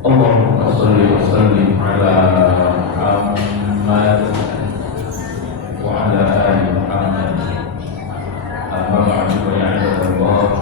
Allahumma shalli wa sallim ala Muhammad wa ala ali Muhammad. Amma ba'du, fa ya ibadallah,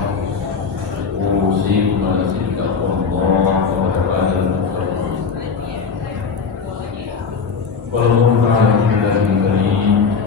usikum wa taqwallah wa tawakkal. Wallahu ta'ala billahi karim.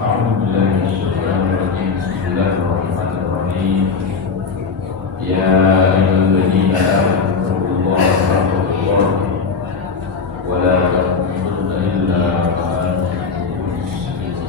A'udzu billahi minasyaitonir rajim. Bismillahirrahmanirrahim. Ya ayyuhalladzina amanu ولا تموتن إلا وأنتم مسلمون.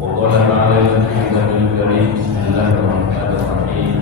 وقال تعالى في كتابه الكريم: بسم الله الرحمن الرحيم.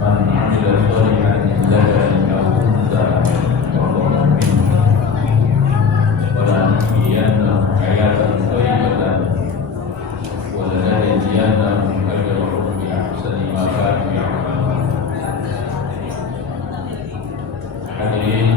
من عمل صالحا من ذكر أو أنثى وهو مؤمن فلنحيينه حياة طيبة ولنجزينهم أجرهم بأحسن ما كانوا يعملون. Hadirin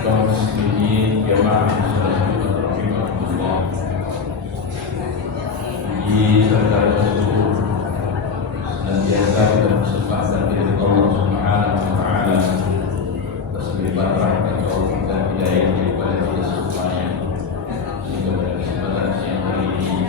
kaum muslimin jamaah muslimin rahimahullah, puji serta syukur senantiasa kita persembahkan dari Allah Subhanahu wa taala atas limpahan rahmat Allah dan hidayah kepada kita semuanya, sehingga pada kesempatan siang hari ini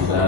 kita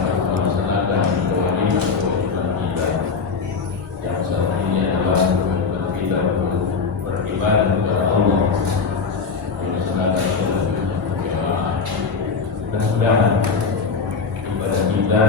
dapat melaksanakan kewajiban kita yang saat ini adalah kita beribadah kepada Allah, melaksanakan sholat berjamaah. Mudah-mudahan ibadah kita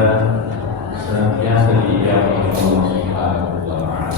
senantiasa diijabah oleh Allah Subhanahu wa taala.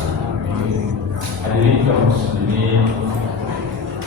Hadirin kaum muslimin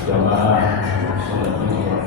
jamaah sholat berjamaah.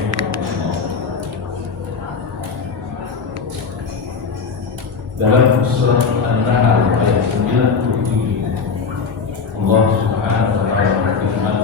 Dalam surah An-Nahl ayat 97, Allah Subhanahu wa ta'ala berfirman: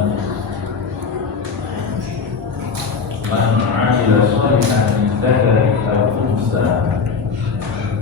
"Man 'amila shalihan min dzakarin aw untha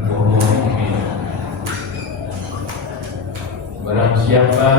wa huwa mu'min." Barang siapa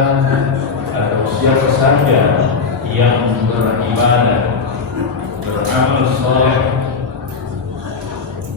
atau siapa saja yang beribadah, beramal saleh,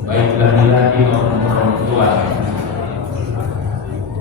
baik laki-laki maupun perempuan,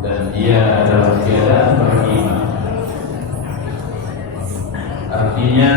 dan dia adalah keadaan beriman. Artinya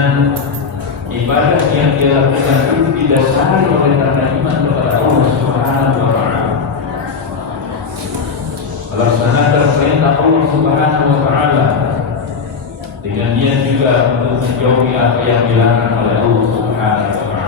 ibadah yang dia lakukan itu didasari oleh karena iman kepada Allah Subhanahu wa taala, melaksanakan perintah Allah Subhanahu wa taala dengan niat juga untuk menjauhi apa yang dilarang oleh Allah Subhanahu wa taala.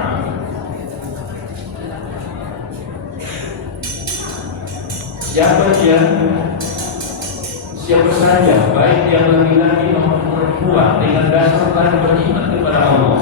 Siapa saja, baik yang laki-laki maupun perempuan, dengan dasar tadi beriman kepada Allah,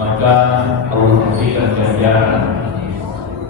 maka Allah memberikan ganjaran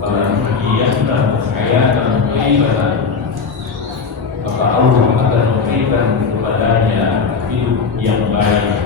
pada ujian hayatan thayyibatan. Maka Allah akan memberikan kepadanya hidup yang baik,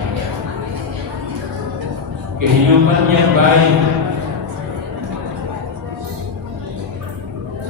kehidupan yang baik.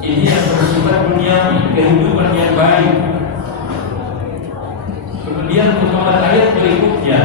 Ini yang bersifat duniawi, kehidupan yang baik. Kemudian Muhammad ayat berikutnya,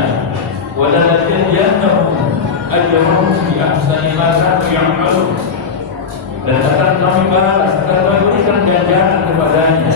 walanajziyannahum ajrahum bi ahsani ma kanu ya'malun, dan akan kami balas, akan kami berikan ganjaran kepadanya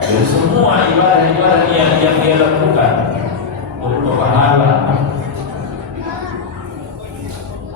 dari semua ibadah-ibadah yang dia lakukan untuk pahala.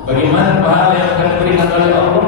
Bagaimana pahala yang akan diberikan oleh Allah?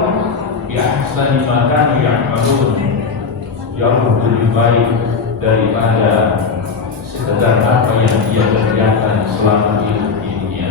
Bi ahsani ma kanu ya'malun, jauh lebih baik daripada sekedar apa yang dia kerjakan selama hidup di dunia.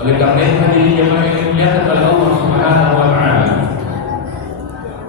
Oleh karena itu hadirin jemaah yang dimuliakan oleh Allah Subhanahu wa taala,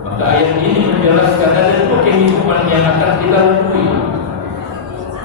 maka ayat ini menjelaskan ada dua kehidupan yang akan kita lalui,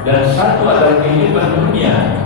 dan satu adalah kehidupan dunia.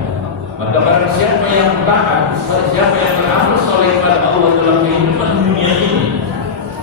Maka barang siapa yang taat, siapa yang beramal saleh kepada Allah dalam kehidupan dunia ini,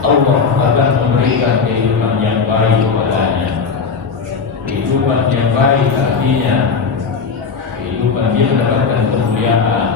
Allah akan memberikan kehidupan yang baik kepadanya. Kehidupan yang baik artinya kehidupan dia mendapatkan kemuliaan,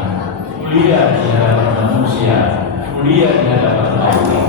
mulia di hadapan manusia, mulia di hadapan Allah,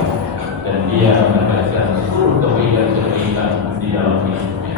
dan dia mendapatkan seluruh kebaikan-kebaikan di dalam hidupnya.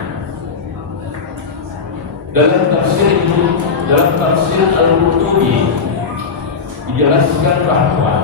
Dalam tafsir Al-Qurtubi dijelaskan bahwa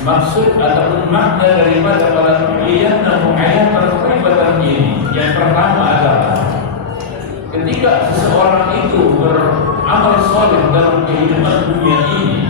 maksud ataupun makna daripada para mu'ayyanah peribatan ini yang pertama adalah ketika seseorang itu beramal soleh dalam kehidupan dunia ini,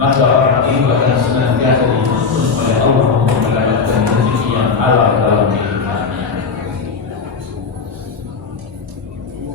maka orang itu akan senantiasa dituntun oleh Allah untuk mendapatkan rezeki yang halal dalam kehidupannya.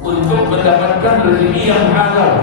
Untuk mendapatkan rezeki yang halal,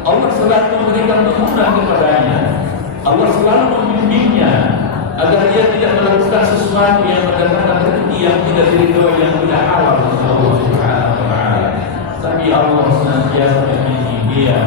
Allah selalu memberikan tuntunan kepadanya. Allah selalu membimbingnya agar dia tidak melakukan sesuatu yang mendatangkan rezeki yang tidak diridhoi, yang tidak halal oleh Allah Subhanahu wa taala. Tapi Allah senantiasa membimbing dia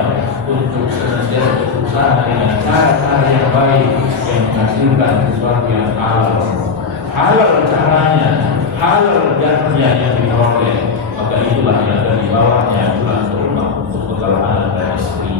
untuk senantiasa berusaha dengan cara-cara yang baik yang menghasilkan sesuatu yang halal. Halal caranya, halal jalannya yang diperoleh, maka itulah yang akan dibawanya pulang ke rumah untuk bekal anak dan istri.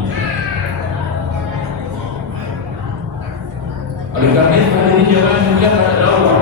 Oleh karena itu hari ini jemaah yang dimuliakan oleh Allah,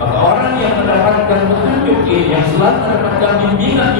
maka orang yang mendapatkan petunjuk ini, yang selalu mendapatkan bimbingan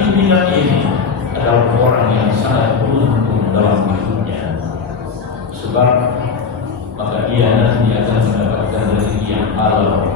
ini, adalah orang yang sangat beruntung dalam hidupnya. Sebab maka dia nanti akan mendapatkan rezeki yang halal,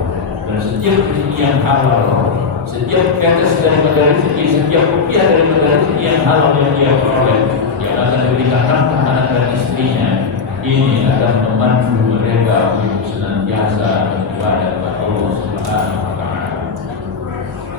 dan setiap rezeki yang halal, setiap tetes daripada rezeki, setiap rupiah daripada rezeki yang halal yang dia peroleh, yang akan diberikan nafkah anak dan istrinya, ini akan memandu mereka untuk senantiasa beribadah kepada Allah Subhanahu wa taala.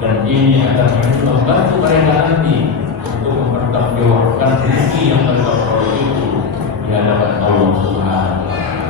Dan ini akan membantu mereka nanti untuk mempertanggungjawabkan rezeki yang mereka peroleh itu di hadapan Allah Subhanahu wa taala.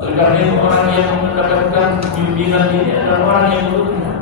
Oleh karena itu orang yang mendapatkan bimbingan ini adalah orang yang beruntung.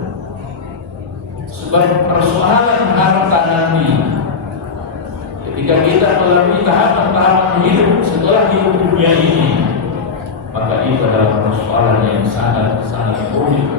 Sebab persoalan harta nanti, ketika kita melalui tahapan-tahapan hidup setelah hidup dunia ini, maka itu adalah persoalan yang sangat-sangat rumit.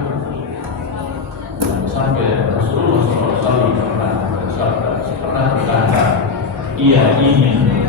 Sampai Rasulullah SAW pernah berkata, ia ingin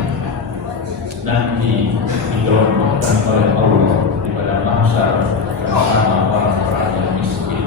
nanti didoakan oleh Allah pada mahsyar bersama orang-orang yang miskin.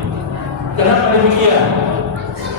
Kenapa demikian?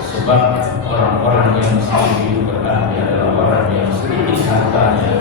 Sebab orang-orang yang miskin itu berarti adalah orang yang sedikit hartanya,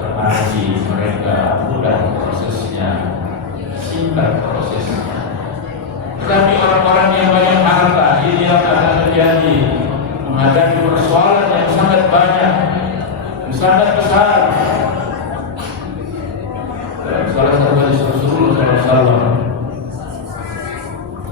berarti mereka mudah prosesnya, singkat prosesnya. Tetapi orang-orang yang banyak harta, ini yang akan terjadi menghadapi persoalan yang sangat banyak, yang sangat besar. Salah satu hadis Rasulullah SAW,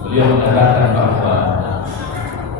beliau mengatakan bahwa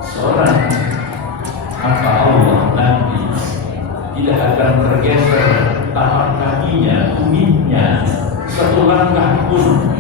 seorang hamba Allah nanti tidak akan tergeser tapak kakinya, tumitnya satu langkah pun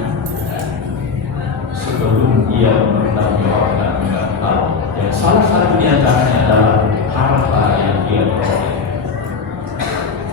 sebelum ia mempertanggungjawabkan dengan hal yang salah satu di antaranya adalah harta yang dia peroleh.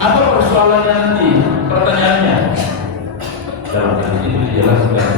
Apa persoalannya nanti? Pertanyaannya dalam hadis ini dijelaskan,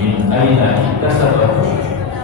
min aina iktasabahu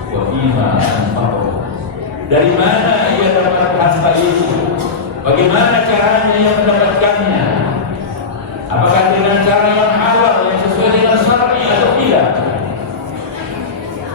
wa fima anfaqahu. Dari mana ia dapat harta itu? Bagaimana caranya ia mendapatkannya? Apakah dengan cara yang halal yang sesuai dengan syar'i atau tidak?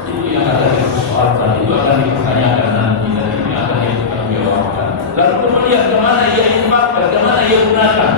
Itu yang akan dipersoalkan, itu akan dipertanyakan nanti, dan ini akan dipertanggungjawabkan. Lalu kemudian kemana ia infakkan, kemana ia gunakan?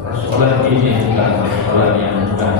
Persoalan ini bukan persoalan yang mudah,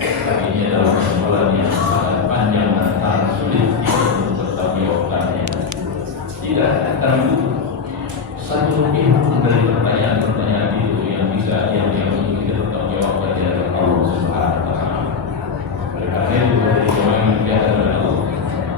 tapi ini adalah persoalan yang sangat panjang dan sangat sulit untuk bertanggungjawabkannya. Tidak akan satu rupiah pun dari pertanyaan-pertanyaan itu yang bisa yang kita bertanggungjawabkan di hadapan Allah Subhanahu wa taala. Oleh karena itu dari orang yang biasa dari Allah,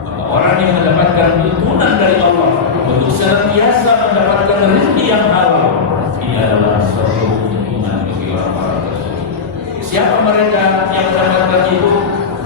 maka orang yang mendapatkan tuntunan dari Allah untuk senantiasa mendapatkan rezeki yang halal, ini adalah suatu tuntunan bagi orang-orang tersebut. Siapa mereka yang mendapatkan itu?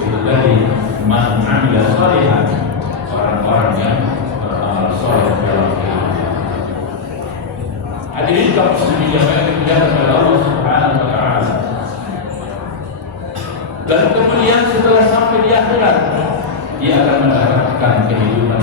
Itu dari man 'amila shalihan, orang-orang yang beramal saleh dalam kehidupan. Hadirin kaum muslimin yang dimuliakan oleh Allah Subhanahu wa taala. Dan kemudian setelah sampai di akhirat, dia akan mendapatkan kehidupan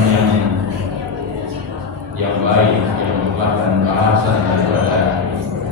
yang baik, yang merupakan bahasan daripada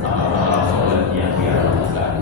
amal-amal saleh yang dia lakukan.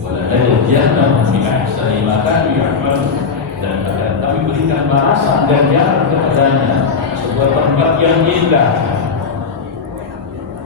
Waladhi jannah min ahsani ma kanu ya'malun. Dan tapi berita memberikan balasan dan jalan kepadanya, sebuah tempat yang indah,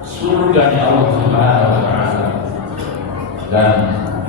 surga Allah Subhanahu wa Ta'ala, dan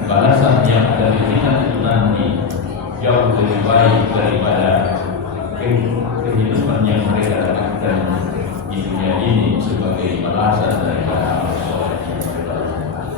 balasan yang akan diberikan itu nanti jauh lebih baik daripada kehidupan yang mereka dapatkan di dunia ini sebagai balasan daripada amal soleh yang mereka lakukan.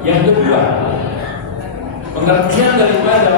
Yang kedua, pengertian daripada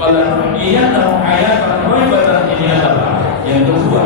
pada nuhyiyannahu hayatan thayyibatan ini adalah yang kedua,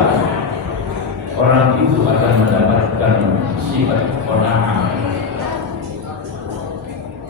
orang itu akan mendapatkan sifat qanaah.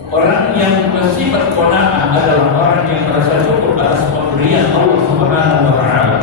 Orang yang bersifat qanaah adalah orang yang merasa cukup atas pemberian Allah Subhanahu wa Ta'ala.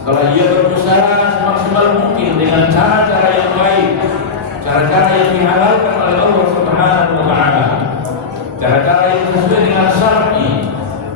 Kalau ia berusaha semaksimal mungkin dengan cara-cara yang baik, cara-cara yang dihalalkan oleh Allah Subhanahu wa Ta'ala, cara-cara yang sesuai dengan syar'i,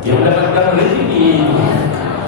dia mendapatkan rezeki itu,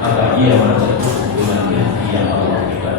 maka ia merasa cukup dengan rezeki yang Allah berikan.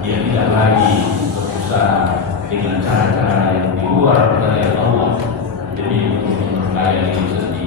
Dia tidak lagi berusaha dengan cara-cara yang di luar dari Allah, jadi untuk memperkaya diri sendiri,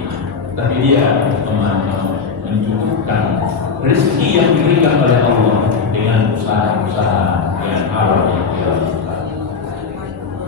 tapi dia mencukupkan rezeki yang diberikan oleh Allah dengan usaha-usaha yang halal yang dia lakukan.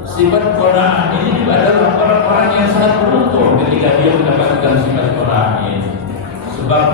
Sifat qanaah ini juga adalah orang-orang yang sangat beruntung ketika dia mendapatkan sifat qanaah ini, sebab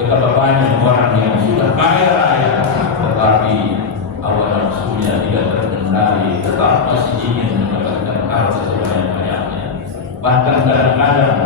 betapa banyak orang yang sudah kaya raya tetapi hawa nafsunya tidak terkendali, tetap masih ingin mendapatkan harta sebanyak-banyaknya, bahkan kadang-kadang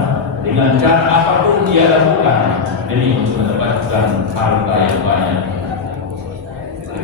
dengan cara apapun dia lakukan demi untuk mendapatkan harta yang banyak.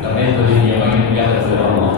Karena itu dia menginginkan oleh Allah.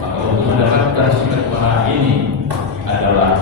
Maka untuk mendapatkan sifat qanaah ini adalah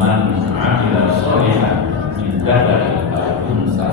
man 'amila shalihan min dzakarin aw unsa,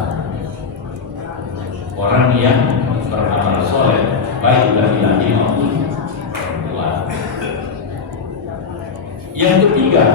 orang yang beramal soleh baik laki-laki maupun perempuan. Yang ketiga,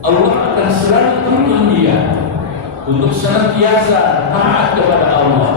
Allah akan selalu tuntun dia untuk senantiasa taat kepada Allah,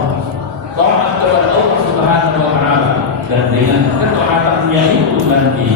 taat kepada Allah Subhanahu wa Ta'ala, dan dengan ketaatannya itu nanti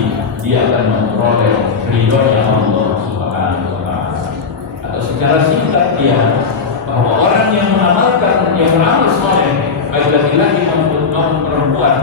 dia akan memperoleh ridhonya Allah Subhanahu wa Ta'ala. Atau secara singkat dia, bahwa orang yang mengamalkan, yang beramal soleh baik laki-laki maupun perempuan,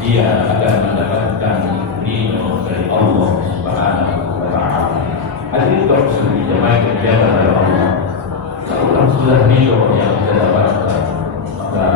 dia akan mendapatkan ridho dari Allah Subhanahu wa Ta'ala. Hadirin kaum muslimin jamaah kegiatan dari Allah, kalau sudah ridho yang kita dapatkan, maka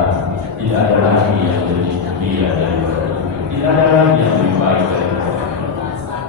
tidak ada lagi yang lebih mulia daripada itu, tidak ada lagi yang lebih baik daripada itu.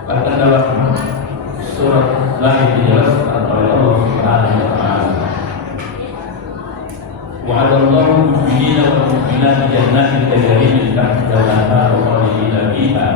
Bahkan dalam surat lain dijelaskan oleh Allah Subhanahu wa Ta'ala, wa'adallahu al-mu'minina wal mu'minati jannatin tajri min tahtiha al-anhar khalidina fiha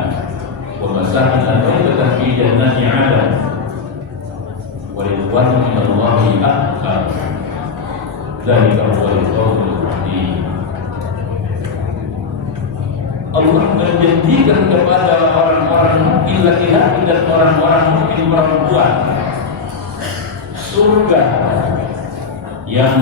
wa masakin thayyibatan fi jannati 'adn wa ridwanun min Allahi akbar dzalika huwal fawzul 'azim. Allah menjanjikan kepada orang-orang mukmin laki-laki dan orang-orang mukmin perempuan surga yang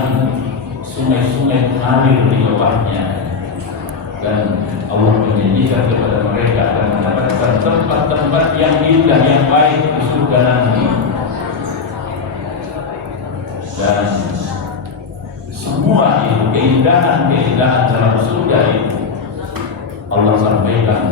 sungai-sungai mengalir di bawahnya, dan Allah menjanjikan kepada mereka akan mendapatkan tempat-tempat yang indah yang baik di surga nanti. Dan semua itu keindahan-keindahan dalam surga itu Allah sampaikan,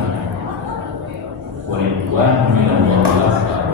wa ridwan minallahi akbar,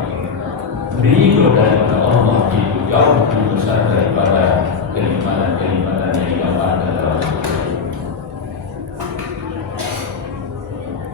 ridho daripada Allah itu jauh lebih besar daripada kenikmatan-kenikmatan yang digambarkan dalam surga.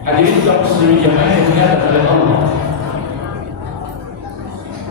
Hadirin kaum muslimin jamaah yang dimuliakan oleh Allah,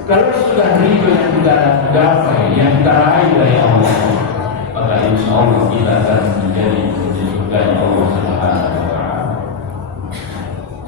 kalau sudah ridho yang kita gapai, yang kita raih dari Allah, maka insya Allah kita akan menjadi surga Allah Subhanahu wa Ta'ala.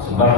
Sebab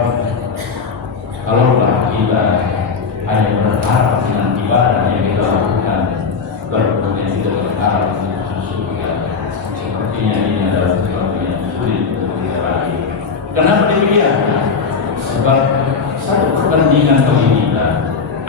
kalaulah kita hanya berharap dengan ibadah yang kita lakukan, berarti kita berharap untuk surga, sepertinya ini adalah sesuatu yang sulit untuk kita raih. Kenapa demikian? Sebab satu kepentingan bagi kita,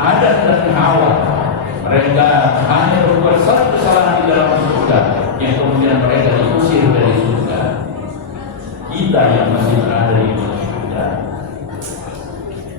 Adam dan Hawa, mereka hanya berbuat satu kesalahan di dalam surga yang kemudian mereka diusir dari surga. Kita yang masih berada di surga,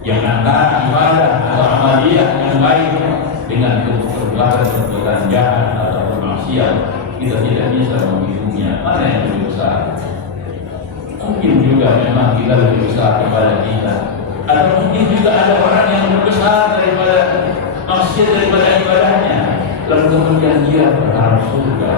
yang antara ibadah atau amaliyah yang baik dengan perbuatan jahat atau maksiat, kita tidak bisa menghitungnya mana yang lebih besar. Mungkin juga memang kita lebih besar daripada kita, atau mungkin juga ada orang yang lebih besar daripada maksiat daripada ibadahnya, lalu kemudian dia berharap surga,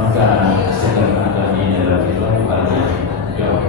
maka sekarang ini adalah sesuatu hal yang jauh,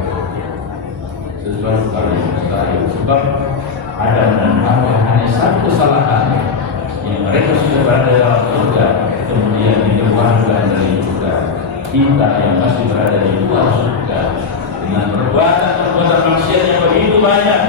sesuatu hal yang mustahil. Sebab Adam dan Hawa hanya satu kesalahan yang mereka sudah berada dalam surga, kemudian dikeluarkan dari surga. Kita yang masih berada di luar surga dengan perbuatan maksiat yang begitu banyak,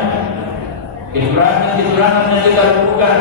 kecurangan yang kita lakukan,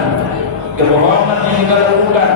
kebohongan yang kita lakukan,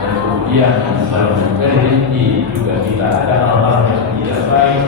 dan kemudian kalau rezeki juga kita ada hal-hal yang tidak baik,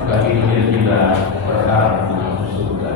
maka kita berharap untuk surga.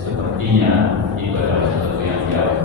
Sepertinya ibadah sesuatu yang jauh.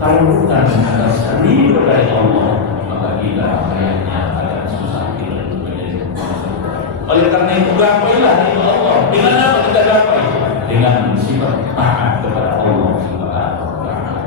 Kalau bukan atas ridho dari Allah, maka kita kayaknya agak susah kita untuk menjadi surga. Oleh karena itu gapailah ridho Allah. Dengan apa kita gapai? Dengan sifat taat kepada Allah Subhanahu wa Ta'ala.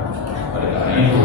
Oleh karena itu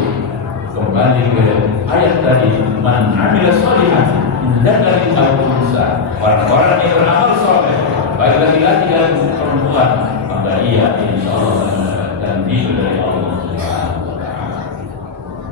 kembali ke ayat tadi, man 'amila shalihan min dzakarin aw unsa, orang-orang yang beramal saleh baik laki-laki dan perempuan, maka ia insyaallah mendapatkan ridho dari Allah Subhanahu wa Ta'ala.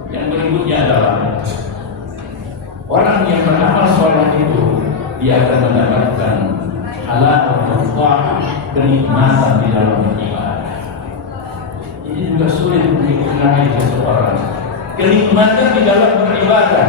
Yang berikutnya adalah orang yang beramal saleh itu dia akan mendapatkan halal wa kenikmatan di dalam beribadah. Ini juga sulit dikenai seseorang. Kenikmatan di dalam beribadah.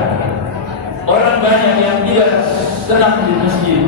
Orang banyak yang tidak senang di masjid.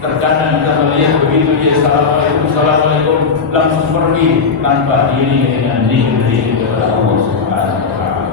Terkadang kita melihat begitu dia assalamualaikum langsung pergi tanpa diri dengan diri kepada Allah Subhanahu wa Ta'ala.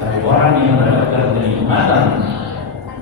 Tapi orang yang mendapatkan kenikmatan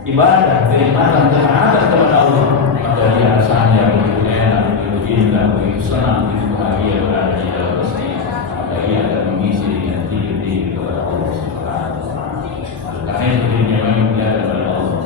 ibadah, kenikmatan ketaatan kepada Allah, maka dia rasanya begitu enak, begitu indah, begitu senang, begitu bahagia berada di dalam masjid. Maka dia akan mengisi dengan diri kepada Allah Subhanahu wa Ta'ala. Karena itu dirinya memang berada kepada Allah.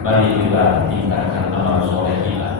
Mari kita tingkatkan amal soleh kita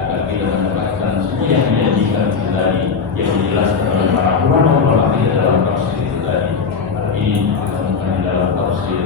agar kita mendapatkan semua yang dijanjikan tadi, yang dijelaskan oleh para ulama kita dalam tafsir itu tadi. Hari ini kita menemukan di dalam tafsir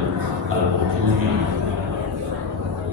Al-Qurtubi.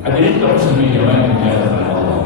Hadirin kaum muslimin yang dimuliakan oleh Allah.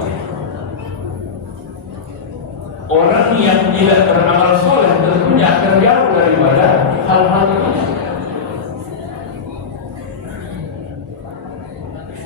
Orang yang tidak beramal soleh tentunya akan jauh daripada hal-hal ini.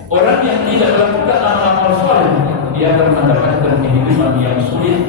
Orang yang tidak melakukan amal soleh, dia akan mendapatkan kehidupan yang sulit.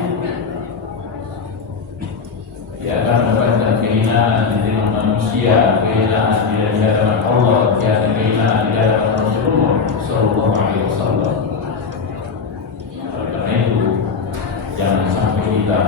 Dia akan mendapatkan kehinaan di dalam manusia, kehinaan di hadapan Allah, kehinaan di hadapan Rasulullah Sallallahu Alaihi Wasallam. Karena itu, jangan sampai kita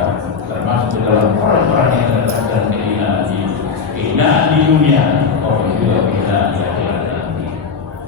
termasuk dalam orang-orang yang mendapatkan kehinaan di dunia, maupun juga kehinaan di akhirat nanti.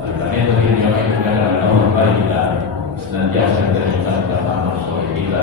Karena itu dirinya yang berkata Allah baiklah senantiasa kita meningkatkan amal soleh kita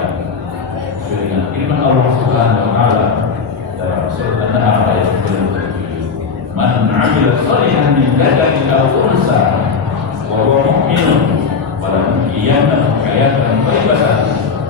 dengan firman Allah Subhanahu wa Ta'ala dalam surat An-Nahl ayat 97. Man 'amila shalihan min dzakarin aw unsa wa huwa mu'minun falanuhyiyannahu hayatan thayyibatan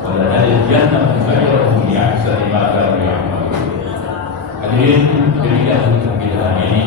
wa lanajziyannahum ajrahum bi ahsani ma kanu ya'malun. Hadirin demikian untuk kita ini.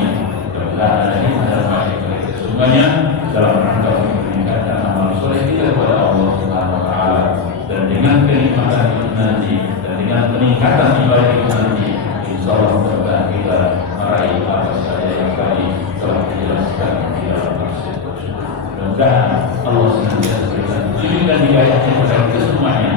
Mudah-mudahan ada manfaat bagi kita semuanya dalam rangka meningkatkan amal soleh kita kepada Allah Subhanahu wa Ta'ala, dan dengan kenikmatan itu nanti dan dengan peningkatan ibadah itu nanti, insyaallah mudah-mudahan kita meraih apa saja yang tadi telah dijelaskan di dalam tafsir tersebut. Mudah-mudahan Allah senantiasa berikan petunjuk dan hidayahnya kepada kita semuanya,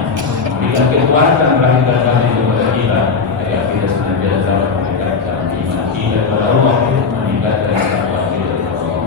memberikan kekuatan lahir dan batin kepada kita agar kita senantiasa dapat meningkatkan iman kita kepada Allah, meningkatkan takwa kita kepada Allah.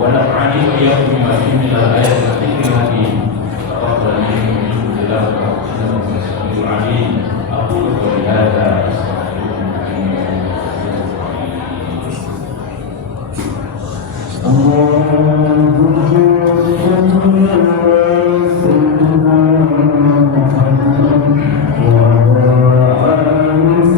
ونفعني وإياكم بما فيه من الآيات والذكر الحكيم. تقبل منكم تلاوة إنه السميع العليم. أقول قولي هذا أستغفر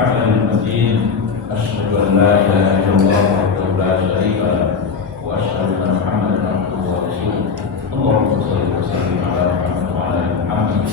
الحبل المتين أشهد أن لا إله إلا الله وحده لا شريك له وأشهد أن محمدا عبده ورسوله اللهم صل وسلم على محمد وعلى آل محمد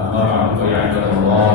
أما بعد فيا عباد الله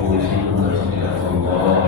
أوصيكم بتقوى الله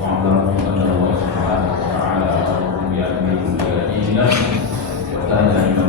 واعلموا أن الله سبحانه وتعالى أمركم بأمر دينه وتنهى عن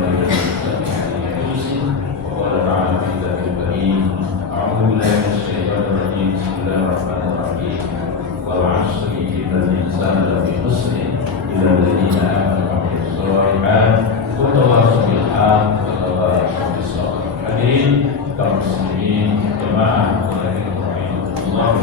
وقال تعالى في كتابه الكريم أعوذ بالله من الشيطان الرجيم بسم الله الرحمن الرحيم والعصر إن الإنسان لفي خسر إلا الذين آمنوا وعملوا الصالحات وتواصوا بالحق وتواصوا بالصبر. Hadirin kaum muslimin jemaah rahimahumullah.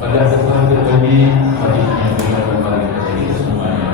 Pada kesempatan kali hadisnya kita kembali ke sini semuanya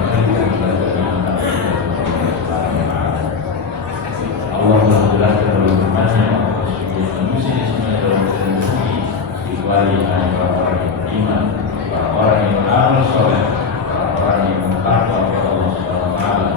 Allah menjelaskan dalam firman-Nya manusia semuanya dalam keadaan kecuali hanya orang yang beriman, orang yang beramal soleh, orang yang bertakwa kepada Allah Subhanahu wa taala,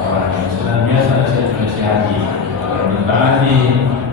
orang yang senantiasa menasihati agar mentaati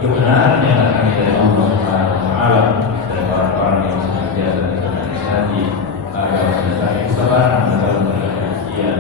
kebenaran yang datang dari Allah Subhanahu wa taala, dan orang yang senantiasa menasihati agar mencari kesabaran dalam menghadapi ujian,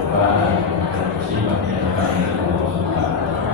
cobaan dan musibah yang datang dari Allah Subhanahu wa taala.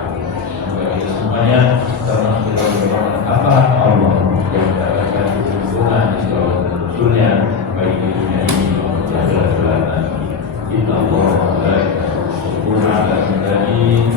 Semuanya termasuk dalam apa Allah yang mendapatkan hubungan di sekolah dan Rasulnya baik di dunia ini maupun di akhirat nanti. Inna Allah la yashkuruna ala ibadihi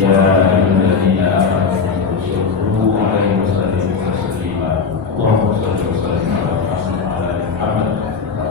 ya ayyuhalladzina amanu sallu alaihi wa sallimu taslima. Allahumma shalli wa sallim ala Muhammad wa ala ali Muhammad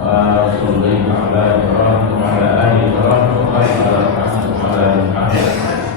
kama shallaita ala Ibrahim wa ala ali Ibrahim wa barik ala Muhammad wa ala ali Muhammad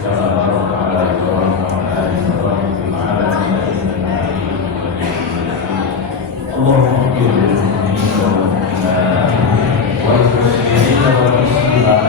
kama barakta ala Ibrahim wa ala ali Ibrahim fil alamin innaka Hamidum Majid. Allahumma ighfir lil mu'minina wal mu'minat wal muslimina wal muslimat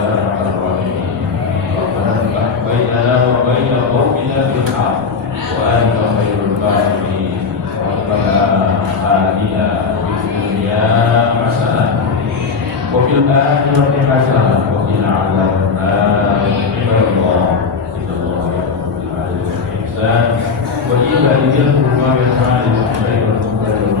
وإذا لم يكن ما يفعل الخير والمنكر